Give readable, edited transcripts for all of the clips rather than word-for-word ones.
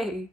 Hey,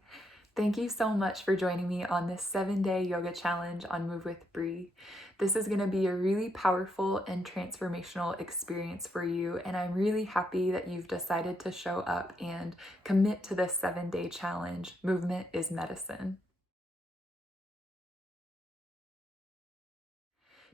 thank you so much for joining me on this 7-day yoga challenge on Move with Bree. This is going to be a really powerful and transformational experience for you, and I'm really happy that you've decided to show up and commit to this 7-day challenge. Movement is medicine.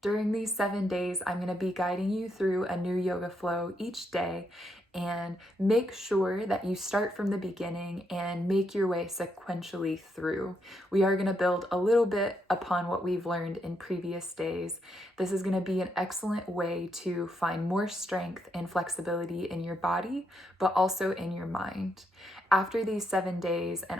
During these 7 days, I'm going to be guiding you through a new yoga flow each day, and make sure that you start from the beginning and make your way sequentially through. We are going to build a little bit upon what we've learned in previous days. This is going to be an excellent way to find more strength and flexibility in your body, but also in your mind. After these 7 days, and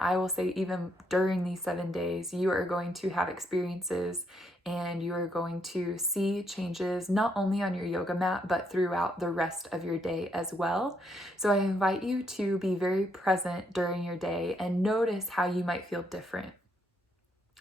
I will say even during these 7 days, you are going to have experiences and you are going to see changes not only on your yoga mat, but throughout the rest of your day as well. So I invite you to be very present during your day and notice how you might feel different.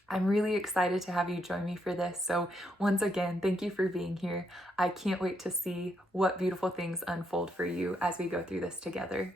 I'm really excited to have you join me for this. So once again, thank you for being here. I can't wait to see what beautiful things unfold for you as we go through this together.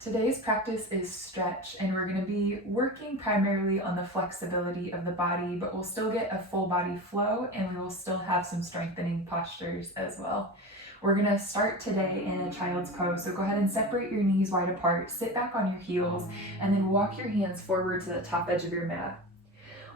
Today's practice is stretch, and we're going to be working primarily on the flexibility of the body, but we'll still get a full body flow and we will still have some strengthening postures as well. We're going to start today in a child's pose, so go ahead and separate your knees wide apart, sit back on your heels, and then walk your hands forward to the top edge of your mat.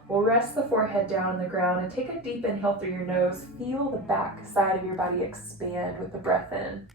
We'll rest the forehead down on the ground and take a deep inhale through your nose. Feel the back side of your body expand with the breath in.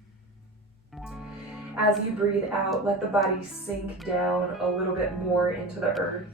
As you breathe out, let the body sink down a little bit more into the earth.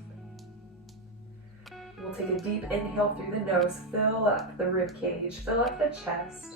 We'll take a deep inhale through the nose, fill up the rib cage, fill up the chest.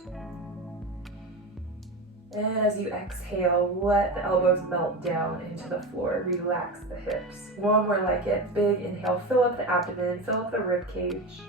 And as you exhale, let the elbows melt down into the floor. Relax the hips. One more like it. Big inhale, fill up the abdomen, fill up the rib cage.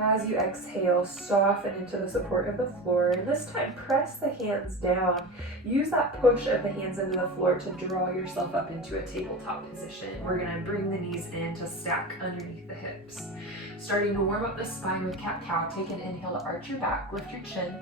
As you exhale, soften into the support of the floor, and this time press the hands down. Use that push of the hands into the floor to draw yourself up into a tabletop position. We're going to bring the knees in to stack underneath the hips. Starting to warm up the spine with cat-cow, take an inhale to arch your back, lift your chin.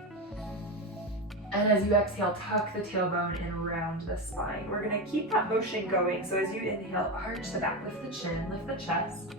And as you exhale, tuck the tailbone and round the spine. We're going to keep that motion going, so as you inhale, arch the back, lift the chin, lift the chest.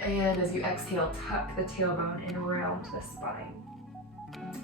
And as you exhale, tuck the tailbone and round the spine.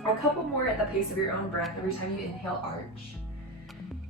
A couple more at the pace of your own breath. Every time you inhale, arch.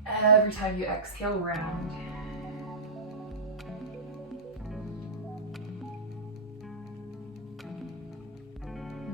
Every time you exhale, round.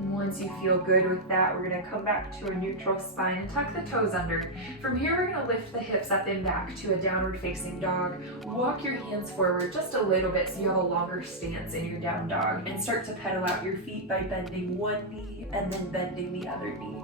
Once you feel good with that, we're going to come back to a neutral spine and tuck the toes under. From here, we're going to lift the hips up and back to a downward facing dog. Walk your hands forward just a little bit so you have a longer stance in your down dog, and start to pedal out your feet by bending one knee and then bending the other knee.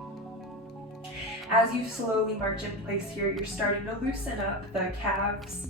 As you slowly march in place here, you're starting to loosen up the calves,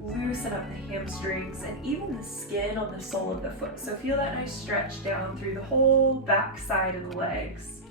loosen up the hamstrings, and even the skin on the sole of the foot. So feel that nice stretch down through the whole back side of the legs.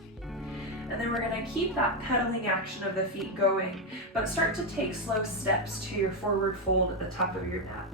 And then we're going to keep that pedaling action of the feet going, but start to take slow steps to your forward fold at the top of your mat.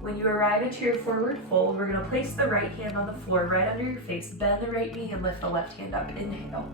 When you arrive into your forward fold, we're going to place the right hand on the floor right under your face, bend the right knee, and lift the left hand up. Inhale.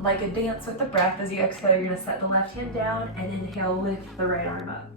Like a dance with the breath, as you exhale, you're going to set the left hand down, and inhale, lift the right arm up.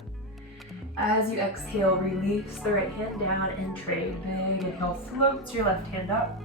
As you exhale, release the right hand down and trade. Big inhale, floats your left hand up.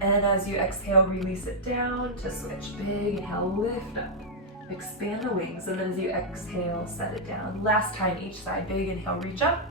And as you exhale, release it down to switch. Big inhale, lift up. Expand the wings, and then as you exhale, set it down. Last time each side. Big inhale, reach up,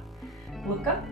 look up.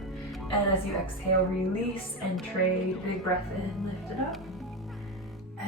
And as you exhale, release and trade. Big breath in, lift it up.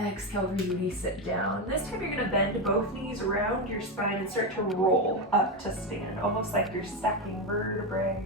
Exhale, release it down. This time you're going to bend both knees around your spine and start to roll up to stand, almost like you're stacking vertebrae,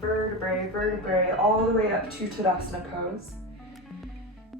vertebrae, vertebrae, all the way up to Tadasana pose.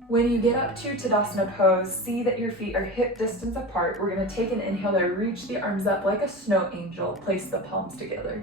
When you get up to Tadasana pose, see that your feet are hip distance apart. We're going to take an inhale to reach the arms up like a snow angel. Place the palms together.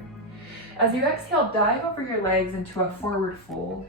As you exhale, dive over your legs into a forward fold.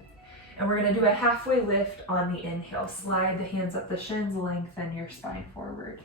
And we're going to do a halfway lift on the inhale. Slide the hands up the shins, lengthen your spine forward.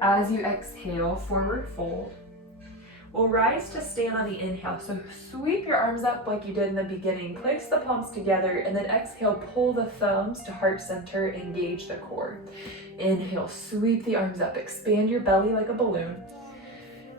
As you exhale, forward fold. We'll rise to stand on the inhale. So sweep your arms up like you did in the beginning. Place the palms together and then exhale, pull the thumbs to heart center, engage the core. Inhale, sweep the arms up, expand your belly like a balloon.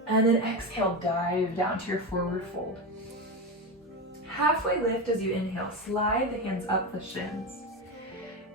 And then exhale, dive down to your forward fold. Halfway lift as you inhale, slide the hands up the shins.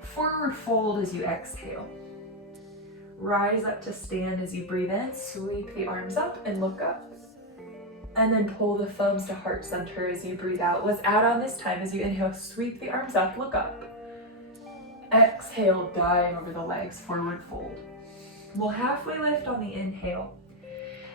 Forward fold as you exhale. Rise up to stand as you breathe in, sweep the arms up and look up. And then pull the thumbs to heart center as you breathe out. Let's add on this time as you inhale, sweep the arms up, look up. Exhale, dive over the legs, forward fold. We'll halfway lift on the inhale.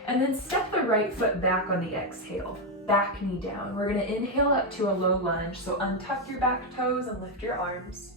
And then step the right foot back on the exhale. Back knee down. We're going to inhale up to a low lunge. So untuck your back toes and lift your arms.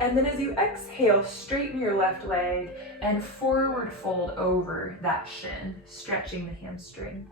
And then as you exhale, straighten your left leg and forward fold over that shin, stretching the hamstring.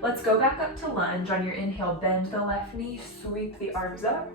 Let's go back up to lunge. On your inhale, bend the left knee, sweep the arms up.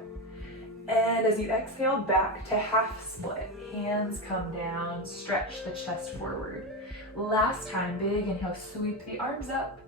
And as you exhale, back to half split. Hands come down, stretch the chest forward. Last time, big inhale, sweep the arms up.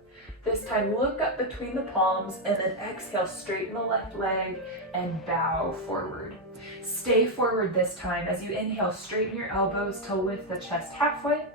This time, look up between the palms and then exhale, straighten the left leg and bow forward. Stay forward this time. As you inhale, straighten your elbows to lift the chest halfway.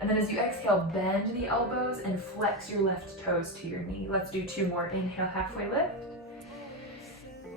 And then as you exhale, bend the elbows and flex your left toes to your knee. Let's do 2 more. Inhale, halfway lift.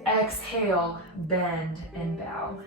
Exhale, bend and bow.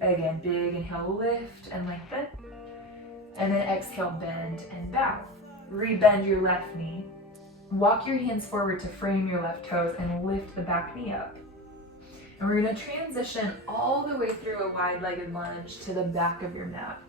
Again, big inhale, lift and lengthen. And then exhale, bend and bow. Rebend your left knee. Walk your hands forward to frame your left toes and lift the back knee up. And we're going to transition all the way through a wide-legged lunge to the back of your mat.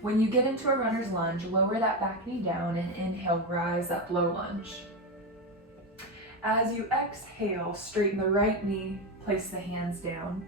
When you get into a runner's lunge, lower that back knee down and inhale, rise up, low lunge. As you exhale, straighten the right knee, place the hands down.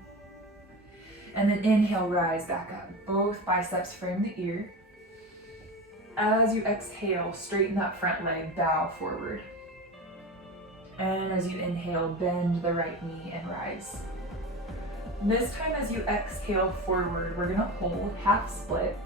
And then inhale, rise back up. Both biceps frame the ear. As you exhale, straighten that front leg, bow forward. And as you inhale, bend the right knee and rise. This time as you exhale forward, we're gonna hold half split.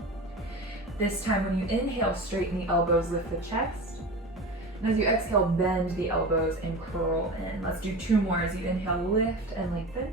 This time when you inhale, straighten the elbows, lift the chest. And as you exhale, bend the elbows and curl in. Let's do 2 more. As you inhale, lift and lengthen.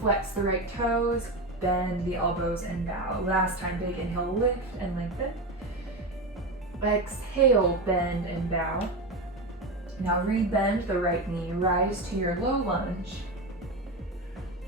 Flex the right toes, bend the elbows and bow. Last time, big inhale, lift and lengthen. Exhale, bend and bow. Now rebend the right knee, rise to your low lunge.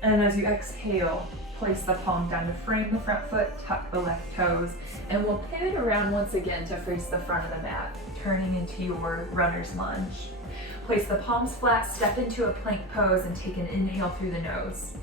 And as you exhale, place the palm down to frame the front foot, tuck the left toes, and we'll pivot around once again to face the front of the mat, turning into your runner's lunge. Place the palms flat, step into a plank pose, and take an inhale through the nose.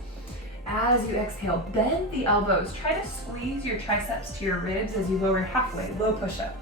As you exhale, bend the elbows. Try to squeeze your triceps to your ribs as you lower halfway, low push-up.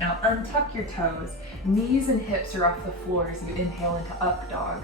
Now untuck your toes. Knees and hips are off the floor as you inhale into up dog.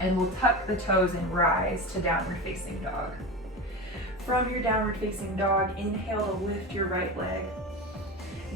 And we'll tuck the toes and rise to downward facing dog. From your downward facing dog, inhale to lift your right leg.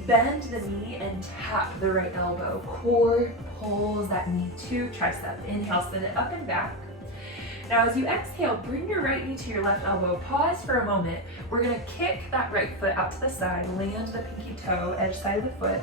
Bend the knee and tap the right elbow. Core pulls that knee to tricep. Inhale, send it up and back. Now as you exhale, bring your right knee to your left elbow. Pause for a moment. We're gonna kick that right foot out to the side, land the pinky toe, edge side of the foot.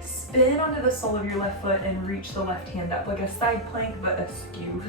Spin onto the sole of your left foot and reach the left hand up like a side plank but askew.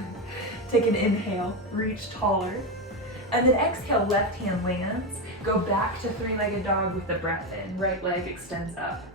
Take an inhale, reach taller. And then exhale, left hand lands. Go back to 3-legged dog with the breath in. Right leg extends up.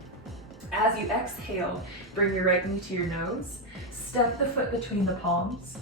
As you exhale, bring your right knee to your nose. Step the foot between the palms.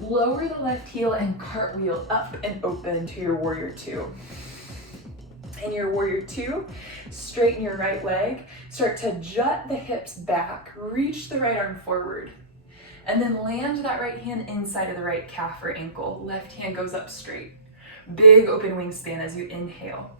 Lower the left heel and cartwheel up and open to your warrior 2. In your warrior 2, straighten your right leg. Start to jut the hips back. Reach the right arm forward. And then land that right hand inside of the right calf or ankle. Left hand goes up straight. Big open wingspan as you inhale.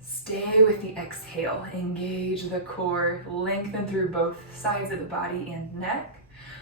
Stay with the exhale. Engage the core. Lengthen through both sides of the body and neck.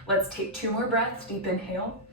Let's take 2 more breaths. Deep inhale.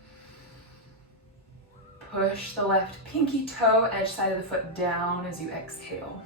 Push the left pinky toe, edge side of the foot down as you exhale.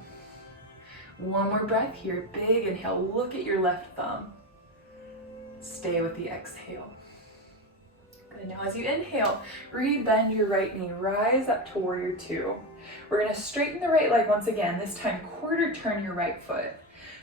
1 more breath here. Big inhale. Look at your left thumb. Stay with the exhale. Good. Now as you inhale, rebend your right knee. Rise up to warrior 2. We're gonna straighten the right leg once again, this time quarter turn your right foot.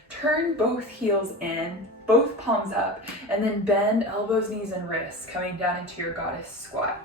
Turn both heels in, both palms up, and then bend elbows, knees, and wrists, coming down into your goddess squat.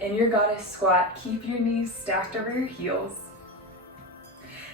In your goddess squat, keep your knees stacked over your heels.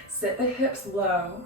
Sit the hips low,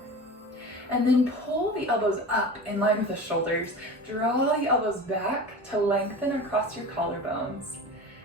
and then pull the elbows up in line with the shoulders. Draw the elbows back to lengthen across your collarbones.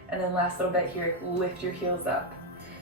And then last little bit here, lift your heels up.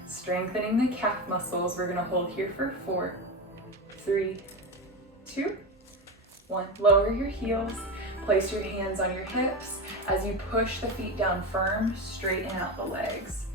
Strengthening the calf muscles. We're gonna hold here for 4, 3, 2, 1. Lower your heels. Place your hands on your hips. As you push the feet down firm, straighten out the legs.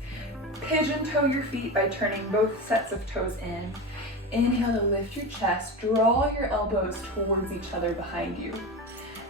Pigeon toe your feet by turning both sets of toes in. Inhale to lift your chest. Draw your elbows towards each other behind you.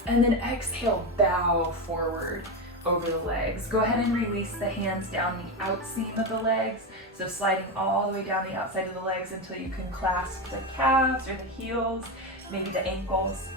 And then exhale, bow forward over the legs. Go ahead and release the hands down the outseam of the legs. So sliding all the way down the outside of the legs until you can clasp the calves or the heels, maybe the ankles.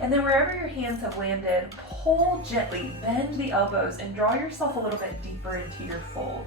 And then wherever your hands have landed, pull gently, bend the elbows, and draw yourself a little bit deeper into your fold.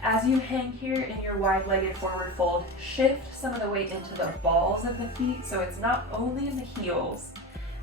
As you hang here in your wide-legged forward fold, shift some of the weight into the balls of the feet, so it's not only in the heels,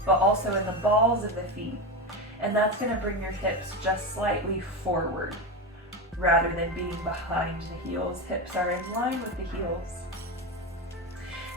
but also in the balls of the feet. And that's gonna bring your hips just slightly forward, rather than being behind the heels. Hips are in line with the heels.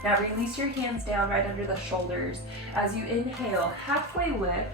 Now release your hands down right under the shoulders. As you inhale, halfway lift,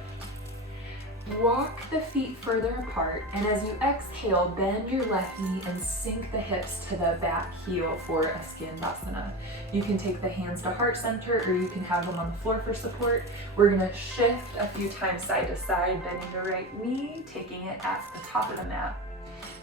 walk the feet further apart, and as you exhale, bend your left knee and sink the hips to the back heel for a Skandasana. You can take the hands to heart center, or you can have them on the floor for support. We're gonna shift a few times side to side, bending the right knee, taking it at the top of the mat.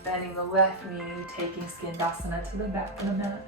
Bending the left knee, taking Skandasana to the back of the mat.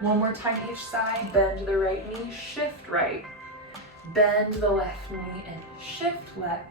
One more time each side, bend the right knee, shift right. Bend the left knee and shift left.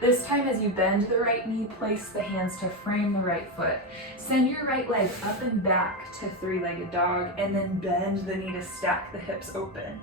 This time as you bend the right knee, place the hands to frame the right foot. Send your right leg up and back to three-legged dog, and then bend the knee to stack the hips open.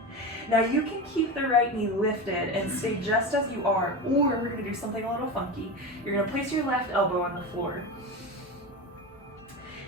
Now you can keep the right knee lifted and stay just as you are, or we're gonna do something a little funky. You're gonna place your left elbow on the floor,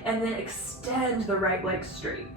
and then extend the right leg straight.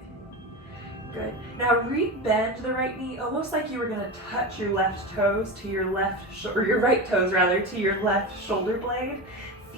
Good. Now re-bend the right knee, almost like you were gonna touch your left toes to your left, or your right toes rather, to your left shoulder blade.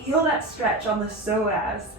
Feel that stretch on the psoas.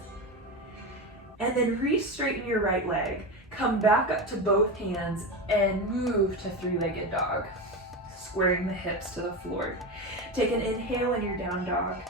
And then re-straighten your right leg. Come back up to both hands and move to three-legged dog, squaring the hips to the floor. Take an inhale in your down dog.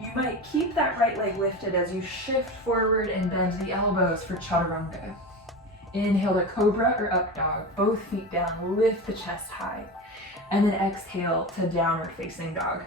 You might keep that right leg lifted as you shift forward and bend the elbows for chaturanga. Inhale to cobra or up dog, both feet down, lift the chest high, and then exhale to downward facing dog.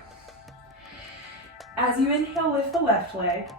As you inhale, lift the left leg.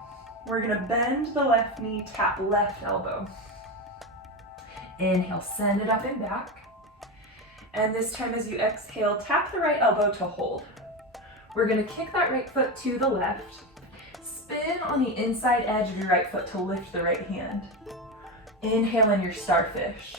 We're gonna bend the left knee, tap left elbow. Inhale, send it up and back. And this time as you exhale, tap the right elbow to hold. We're gonna kick that right foot to the left. Spin on the inside edge of your right foot to lift the right hand. Inhale in your starfish.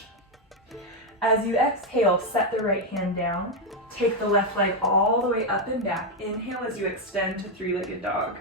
As you exhale, set the right hand down. Take the left leg all the way up and back. Inhale as you extend to three-legged dog.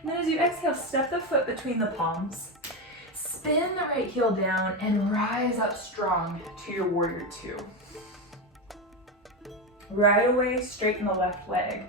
And then as you exhale, step the foot between the palms. Spin the right heel down and rise up strong to your warrior two. Right away, straighten the left leg.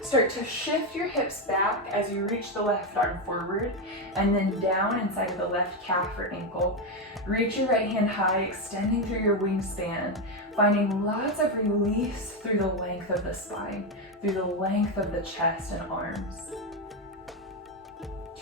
Start to shift your hips back as you reach the left arm forward, and then down inside of the left calf or ankle. Reach your right hand high, extending through your wingspan, finding lots of release through the length of the spine, through the length of the chest and arms.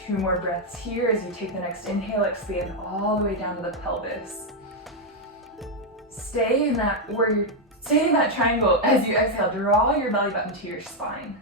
2 more breaths here as you take the next inhale, expand all the way down to the pelvis. Stay in that triangle as you exhale. Draw your belly button to your spine.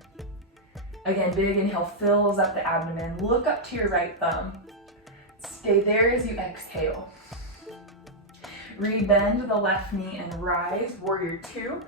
Again, big inhale fills up the abdomen. Look up to your right thumb. Stay there as you exhale. Rebend the left knee and rise, warrior two.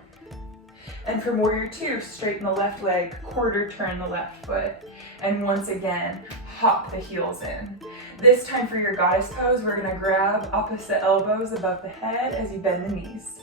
And from warrior two, straighten the left leg, quarter turn the left foot. And once again, hop the heels in. This time for your goddess pose, we're gonna grab opposite elbows above the head as you bend the knees.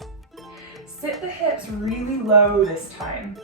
Sit the hips really low this time.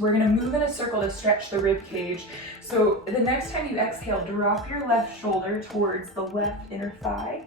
We're gonna move in a circle to stretch the rib cage. So the next time you exhale, drop your left shoulder towards the left inner thigh.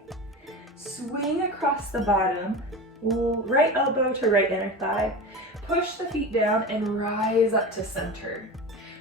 Swing across the bottom, right elbow to right inner thigh. Push the feet down and rise up to center.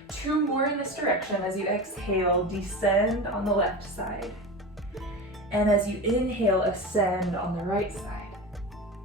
2 more in this direction. As you exhale, descend on the left side. And as you inhale, ascend on the right side.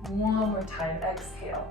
One more time, exhale.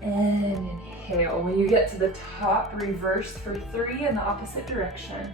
And inhale. When you get to the top, reverse for 3 in the opposite direction.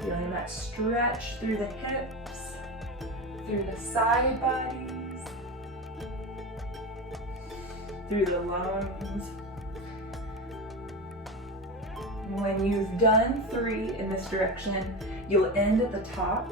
Feeling that stretch through the hips, through the side bodies, through the lungs. When you've done 3 in this direction, you'll end at the top.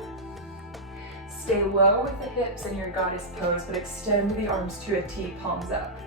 Stay low with the hips in your goddess pose, but extend the arms to a T, palms up.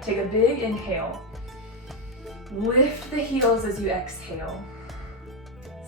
Take a big inhale. Lift the heels as you exhale.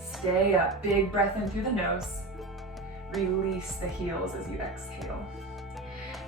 Stay up, big breath in through the nose. Release the heels as you exhale.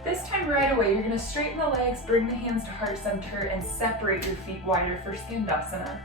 This time right away, you're gonna straighten the legs, bring the hands to heart center, and separate your feet wider for Skandasana.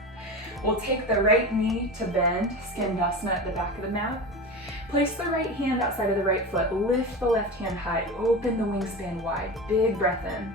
We'll take the right knee to bend, Skandasana at the back of the mat. Place the right hand outside of the right foot, lift the left hand high, open the wingspan wide, big breath in.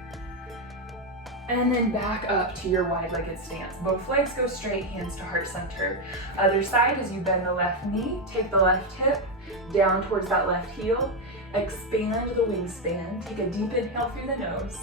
And then back up to your wide-legged stance. Both legs go straight, hands to heart center. Other side, as you bend the left knee, take the left hip down towards that left heel, expand the wingspan, take a deep inhale through the nose,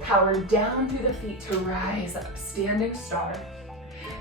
power down through the feet to rise up, standing star.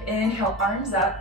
Inhale, arms up.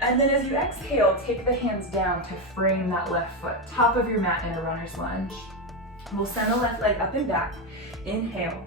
And then as you exhale, take the hands down to frame that left foot, top of your mat in a runner's lunge. We'll send the left leg up and back. Inhale,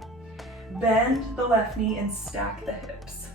bend the left knee and stack the hips.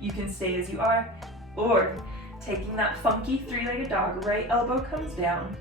You can stay as you are, or taking that funky 3-legged dog, right elbow comes down.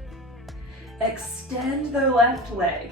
Extend the left leg.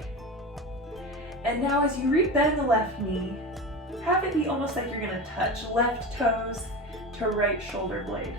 And now as you rebend the left knee, have it be almost like you're gonna touch left toes to right shoulder blade.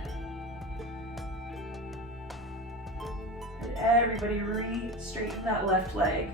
And everybody re-straighten that left leg.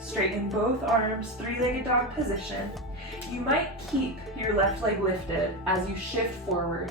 Straighten both arms, 3-legged dog position. You might keep your left leg lifted as you shift forward,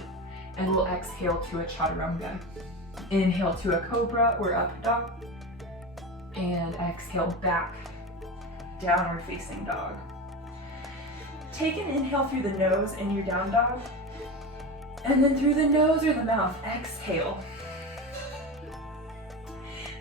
and we'll exhale to a chaturanga. Inhale to a cobra or up dog, and exhale back, downward facing dog. Take an inhale through the nose in your down dog, and then through the nose or the mouth, exhale.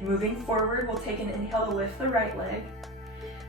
Moving forward, we'll take an inhale to lift the right leg.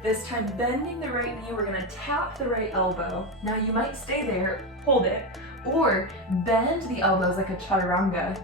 This time, bending the right knee, we're gonna tap the right elbow. Now you might stay there, hold it, or bend the elbows like a chaturanga.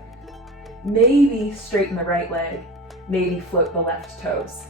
Maybe straighten the right leg, maybe float the left toes.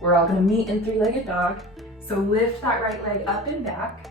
We're all gonna meet in 3-legged dog. So lift that right leg up and back.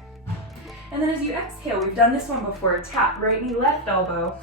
And then as you exhale, we've done this one before, tap right knee, left elbow,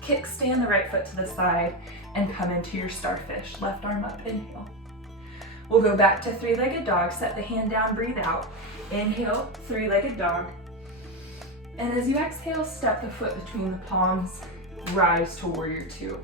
kickstand the right foot to the side, and come into your starfish. Left arm up, inhale. We'll go back to 3-legged dog, set the hand down, breathe out. Inhale, 3-legged dog. And as you exhale, step the foot between the palms, rise to warrior 2.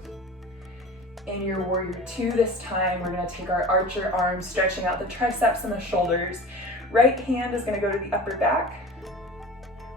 In your warrior 2 this time, we're gonna take our archer arms, stretching out the triceps and the shoulders. Right hand is gonna go to the upper back,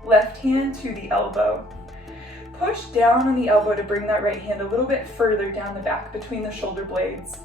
left hand to the elbow. Push down on the elbow to bring that right hand a little bit further down the back between the shoulder blades.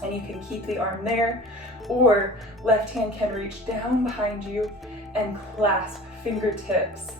And you can keep the arm there, or left hand can reach down behind you and clasp fingertips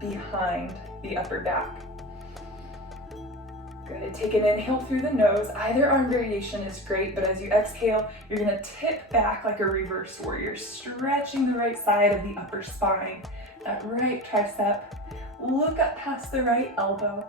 behind the upper back. Good, take an inhale through the nose. Either arm variation is great, but as you exhale, you're gonna tip back like a reverse warrior, stretching the right side of the upper spine, that right tricep. Look up past the right elbow,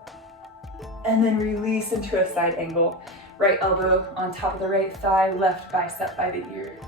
and then release into a side angle. Right elbow on top of the right thigh, left bicep by the ear.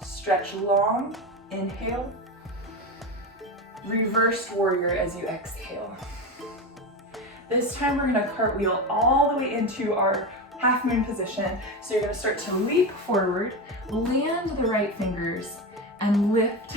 Stretch long, inhale. Reversed warrior as you exhale. This time we're gonna cartwheel all the way into our half moon position. So you're gonna start to leap forward, land the right fingers, and lift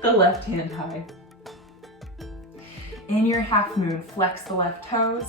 the left hand high. In your half moon, flex the left toes,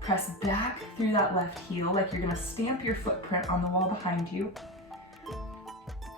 press back through that left heel like you're gonna stamp your footprint on the wall behind you.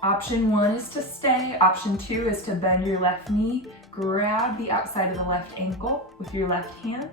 Option 1 is to stay. Option 2 is to bend your left knee, grab the outside of the left ankle with your left hand,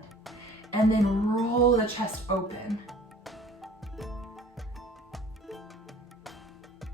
and then roll the chest open.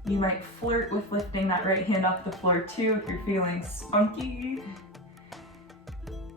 You might flirt with lifting that right hand off the floor too if you're feeling spunky.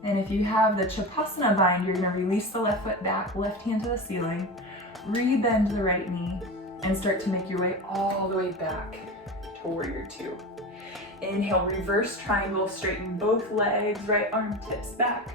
And if you have the Chapasana bind, you're gonna release the left foot back, left hand to the ceiling, re-bend the right knee, and start to make your way all the way back to Warrior Two. Inhale, reverse triangle, straighten both legs, right arm tips back.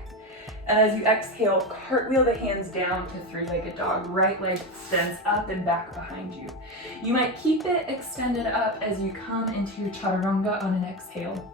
And as you exhale, cartwheel the hands down to three-legged dog. Right leg extends up and back behind you. You might keep it extended up as you come into your chaturanga on an exhale.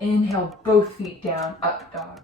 Inhale, both feet down, up dog.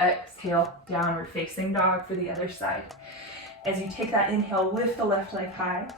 Exhale, downward facing dog for the other side. As you take that inhale, lift the left leg high.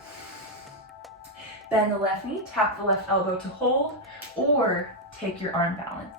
Bend the left knee, tap the left elbow to hold, or take your arm balance.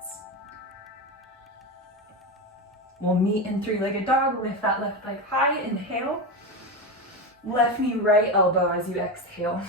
We'll meet in three-legged dog. Lift that left leg high, inhale. Left knee, right elbow as you exhale.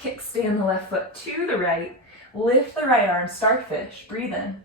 Kickstand the left foot to the right. Lift the right arm, starfish, breathe in.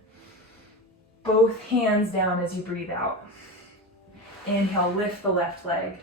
Both hands down as you breathe out. Inhale, lift the left leg.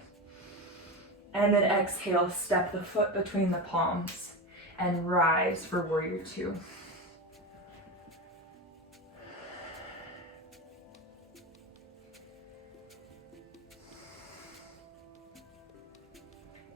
And then exhale, step the foot between the palms and rise for Warrior Two.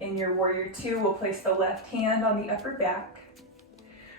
In your Warrior Two, we'll place the left hand on the upper back.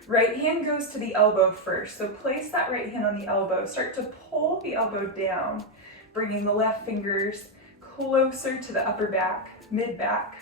Right hand goes to the elbow first, so place that right hand on the elbow. Start to pull the elbow down, bringing the left fingers closer to the upper back, mid-back.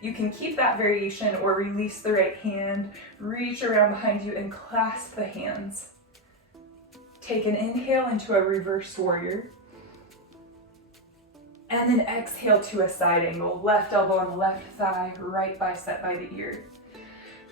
You can keep that variation or release the right hand, reach around behind you and clasp the hands. Take an inhale into a reverse warrior. And then exhale to a side angle. Left elbow on the left thigh, right bicep by the ear.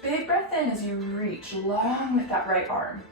Big breath in as you reach long with that right arm.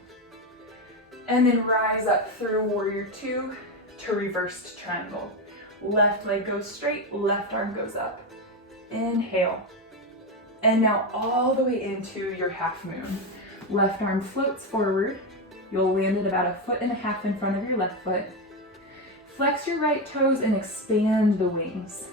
And then rise up through Warrior Two to reversed triangle. Left leg goes straight, left arm goes up. Inhale. And now all the way into your half moon. Left arm floats forward. You'll land it about 1.5 feet in front of your left foot. Flex your right toes and expand the wings.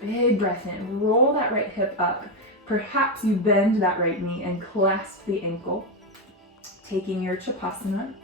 Big breath in. Roll that right hip up. Perhaps you bend that right knee and clasp the ankle. Taking your Chapasana.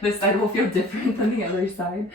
This side will feel different than the other side.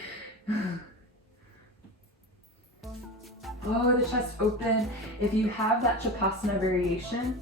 Blow the chest open. If you have that Chapasana variation,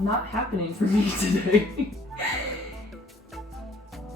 not happening for me today.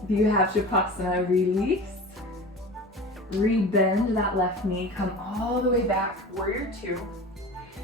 If you have Chapasana, release. Rebend that left knee, come all the way back, Warrior Two.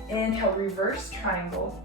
Inhale, reverse triangle.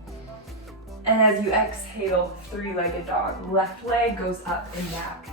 And as you exhale, three-legged dog. Left leg goes up and back.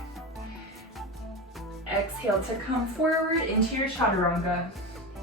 Exhale to come forward into your chaturanga.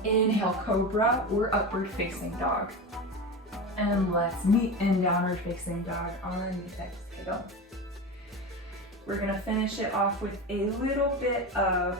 Inhale, cobra or upward facing dog. And let's meet in downward facing dog on the exhale. We're gonna finish it off with a little bit of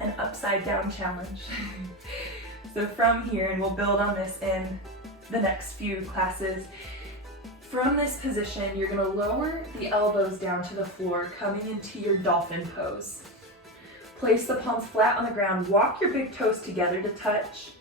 an upside down challenge. So from here, and we'll build on this in the next few classes, from this position, you're gonna lower the elbows down to the floor, coming into your dolphin pose. Place the palms flat on the ground, walk your big toes together to touch,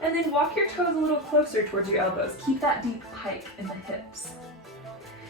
and then walk your toes a little closer towards your elbows. Keep that deep pike in the hips.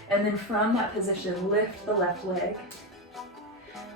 And then from that position, lift the left leg,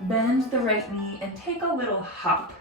bend the right knee, and take a little hop.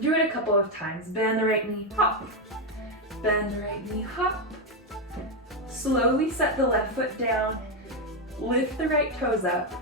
Do it a couple of times. Bend the right knee, hop. Bend the right knee, hop. Slowly set the left foot down, lift the right toes up,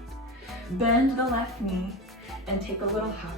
bend the left knee, and take a little hop.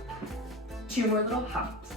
2 more little hops.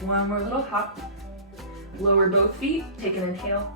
1 more little hop. Lower both feet, take an inhale.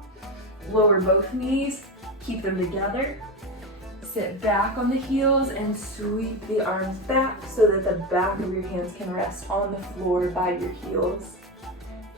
Lower both knees, keep them together. Sit back on the heels and sweep the arms back so that the back of your hands can rest on the floor by your heels.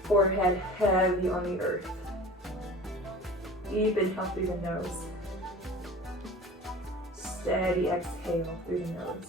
Forehead heavy on the earth. Deep inhale through the nose. Steady exhale through the nose.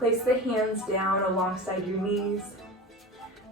Place the hands down alongside your knees.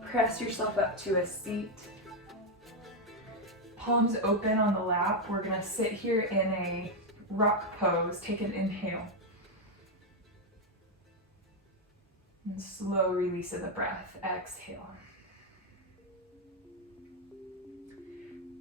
Press yourself up to a seat. Palms open on the lap. We're gonna sit here in a rock pose. Take an inhale. And slow release of the breath. Exhale.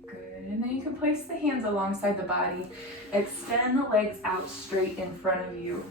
Good. And then you can place the hands alongside the body. Extend the legs out straight in front of you.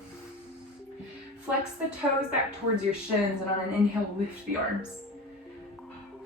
Flex the toes back towards your shins, and on an inhale, lift the arms.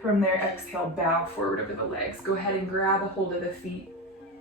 From there, exhale, bow forward over the legs. Go ahead and grab a hold of the feet.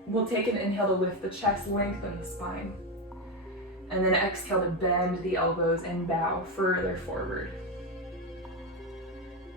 We'll take an inhale to lift the chest, lengthen the spine. And then exhale to bend the elbows and bow further forward.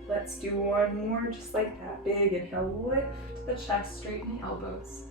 Let's do one more, just like that. Big inhale, lift the chest, straighten the elbows.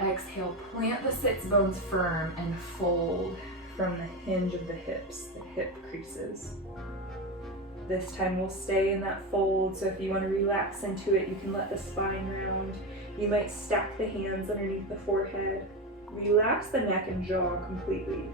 Exhale, plant the sits bones firm and fold from the hinge of the hips, the hip creases. This time we'll stay in that fold, so if you want to relax into it, you can let the spine round. You might stack the hands underneath the forehead. Relax the neck and jaw completely.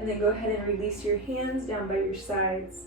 And then go ahead and release your hands down by your sides.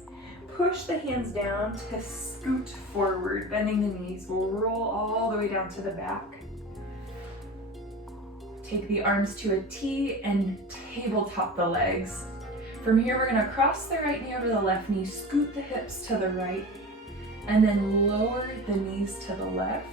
Push the hands down to scoot forward, bending the knees. We'll roll all the way down to the back. Take the arms to a T and tabletop the legs. From here, we're gonna cross the right knee over the left knee, scoot the hips to the right, and then lower the knees to the left.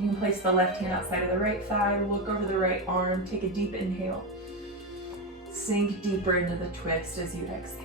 You can place the left hand outside of the right thigh, look over the right arm, take a deep inhale. Sink deeper into the twist as you exhale.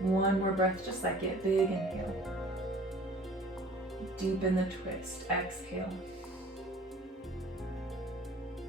One more breath just like it, big inhale. Deepen the twist, exhale.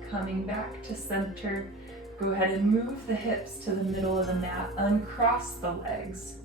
Coming back to center, go ahead and move the hips to the middle of the mat, uncross the legs.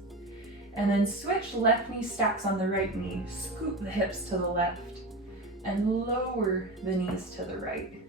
And then switch, left knee stacks on the right knee, scoop the hips to the left, and lower the knees to the right.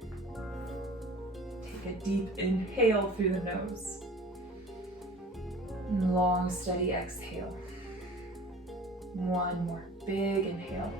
Take a deep inhale through the nose. And long, steady exhale. One more big inhale.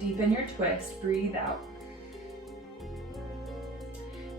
Deepen your twist, breathe out.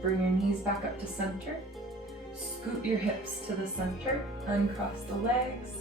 Bring your knees back up to center. Scoot your hips to the center. Uncross the legs.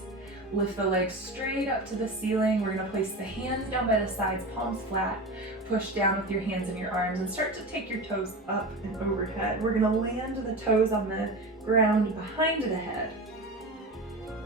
Lift the legs straight up to the ceiling. We're going to place the hands down by the sides, palms flat. Push down with your hands and your arms and start to take your toes up and overhead. We're going to land the toes on the ground behind the head.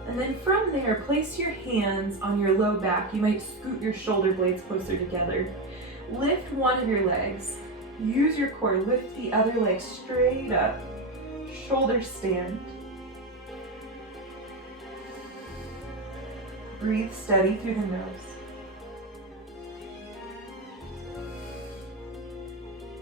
And then from there, place your hands on your low back. You might scoot your shoulder blades closer together. Lift one of your legs. Use your core, lift the other leg straight up, shoulder stand. Breathe steady through the nose.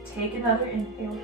Take another inhale.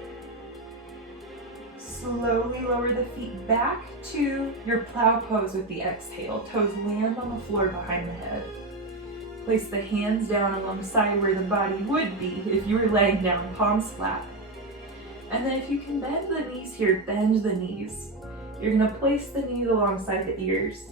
Slowly lower the feet back to your plow pose with the exhale. Toes land on the floor behind the head. Place the hands down alongside where the body would be if you were laying down, palms flat. And then if you can bend the knees here, bend the knees. You're gonna place the knees alongside the ears.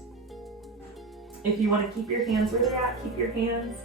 If you wanna keep your hands where they're at, keep your hands.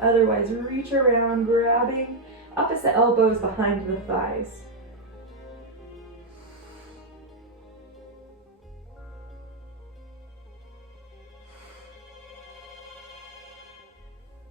Otherwise, reach around, grabbing opposite elbows behind the thighs.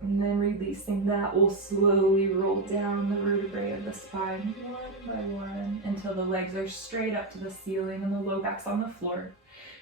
And then releasing that, we'll slowly roll down the vertebrae of the spine one by one until the legs are straight up to the ceiling and the low back's on the floor.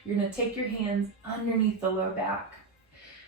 You're gonna take your hands underneath the low back.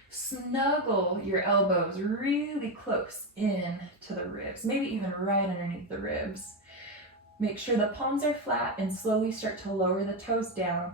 Snuggle your elbows really close in to the ribs, maybe even right underneath the ribs. Make sure the palms are flat and slowly start to lower the toes down.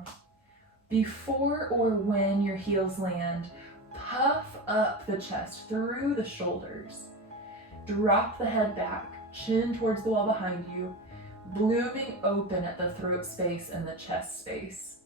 Before or when your heels land, puff up the chest through the shoulders. Drop the head back, chin towards the wall behind you, blooming open at the throat space and the chest space.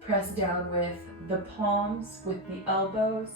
Press down with the palms, with the elbows,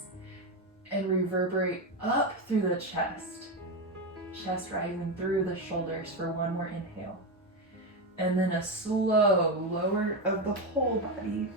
and reverberate up through the chest. Chest rising through the shoulders for one more inhale. And then a slow lower of the whole body.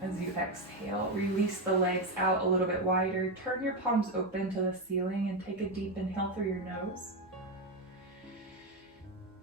As you exhale, release the legs out a little bit wider. Turn your palms open to the ceiling and take a deep inhale through your nose.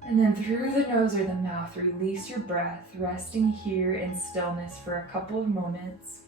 And then through the nose or the mouth, release your breath, resting here in stillness for a couple of moments.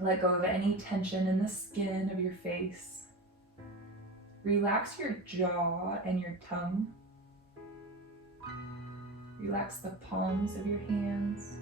Let go of any tension in the skin of your face. Relax your jaw and your tongue. Relax the palms of your hands.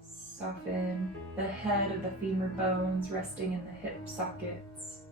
Soften the head of the femur bones resting in the hip sockets.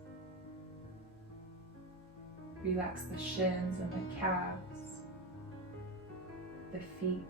Relax the shins and the calves, the feet.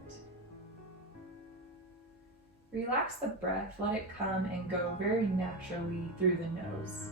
Relax the breath, let it come and go very naturally through the nose,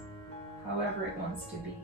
however it wants to be.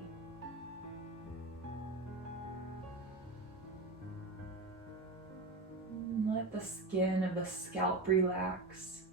Let the skin of the scalp relax.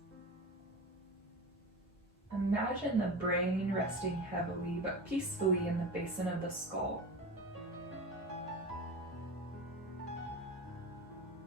Imagine the brain resting heavily but peacefully in the basin of the skull.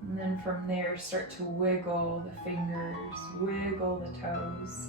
And then from there, start to wiggle the fingers, wiggle the toes.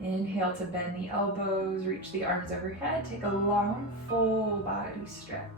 Inhale to bend the elbows, reach the arms overhead, take a long, full body stretch.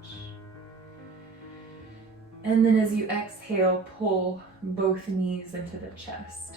And then as you exhale, pull both knees into the chest.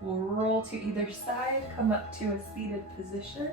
We'll roll to either side, come up to a seated position.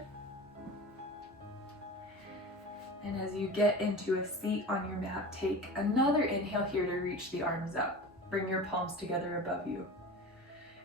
And as you get into a seat on your mat, take another inhale here to reach the arms up. Bring your palms together above you.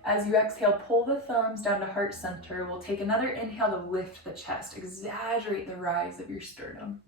As you exhale, pull the thumbs down to heart center. We'll take another inhale to lift the chest, exaggerate the rise of your sternum.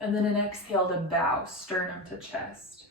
And then an exhale to bow, sternum to chest.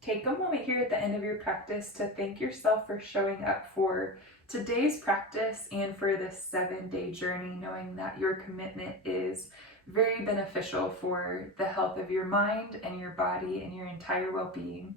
Take a moment here at the end of your practice to thank yourself for showing up for today's practice and for this 7-day journey, knowing that your commitment is very beneficial for the health of your mind and your body and your entire well-being.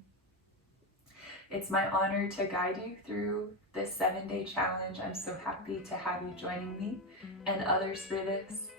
It's my honor to guide you through this 7-day challenge. I'm so happy to have you joining me and others for this.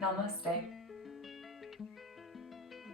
Namaste.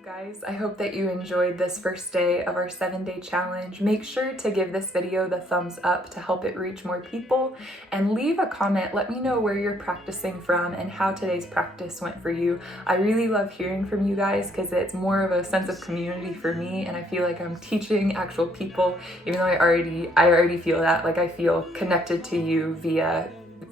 Guys, I hope that you enjoyed this first day of our 7-day challenge. Make sure to give this video the thumbs up to help it reach more people, and leave a comment. Let me know where you're practicing from and how today's practice went for you. I really love hearing from you guys because it's more of a sense of community for me, and I feel like I'm teaching actual people, even though I already feel that, like I feel connected to you via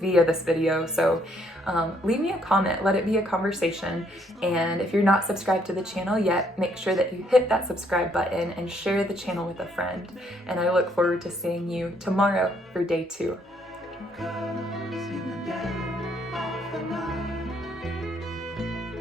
this video. So leave me a comment, let it be a conversation, and if you're not subscribed to the channel yet, make sure that you hit that subscribe button and share the channel with a friend. And I look forward to seeing you tomorrow for day 2.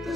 The